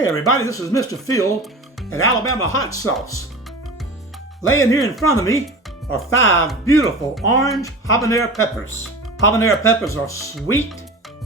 Hey everybody, this is Mr. Phil at Alabama Hot Sauce. Laying here in front of me are 5 beautiful orange habanero peppers. Habanero peppers are sweet,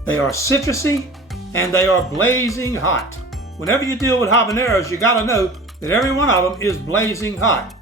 they are citrusy, and they are blazing hot. Whenever you deal with habaneros, you gotta know that every one of them is blazing hot.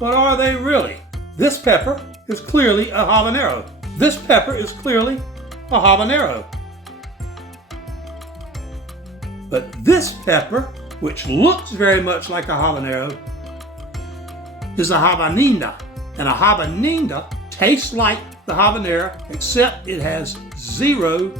But are they really? This pepper is clearly a habanero. This pepper is clearly a habanero. But this pepper, which looks very much like a habanero, is a habanada. And a habanada tastes like the habanero, except it has 0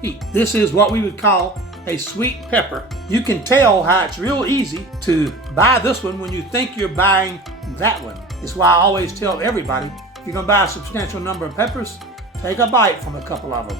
heat. This is what we would call a sweet pepper. You can tell how it's real easy to buy this one when you think you're buying that one. It's why I always tell everybody, if you're gonna buy a substantial number of peppers, take a bite from a couple of them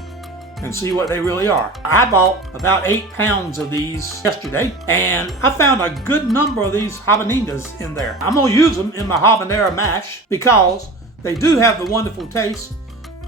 and see what they really are. I bought about 8 pounds of these yesterday, and I found a good number of these habanadas in there. I'm gonna use them in my habanero mash because they do have the wonderful taste,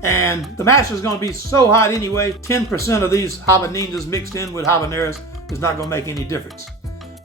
and the mash is gonna be so hot anyway, 10% of these habanadas mixed in with habaneros is not gonna make any difference.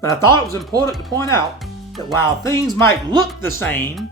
But I thought it was important to point out that while things might look the same,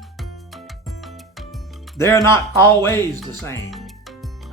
they're not always the same.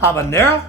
Habanero,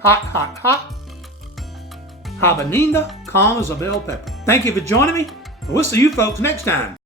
hot, hot, hot. Habanada, calm as a bell pepper. Thank you for joining me, and we'll see you folks next time.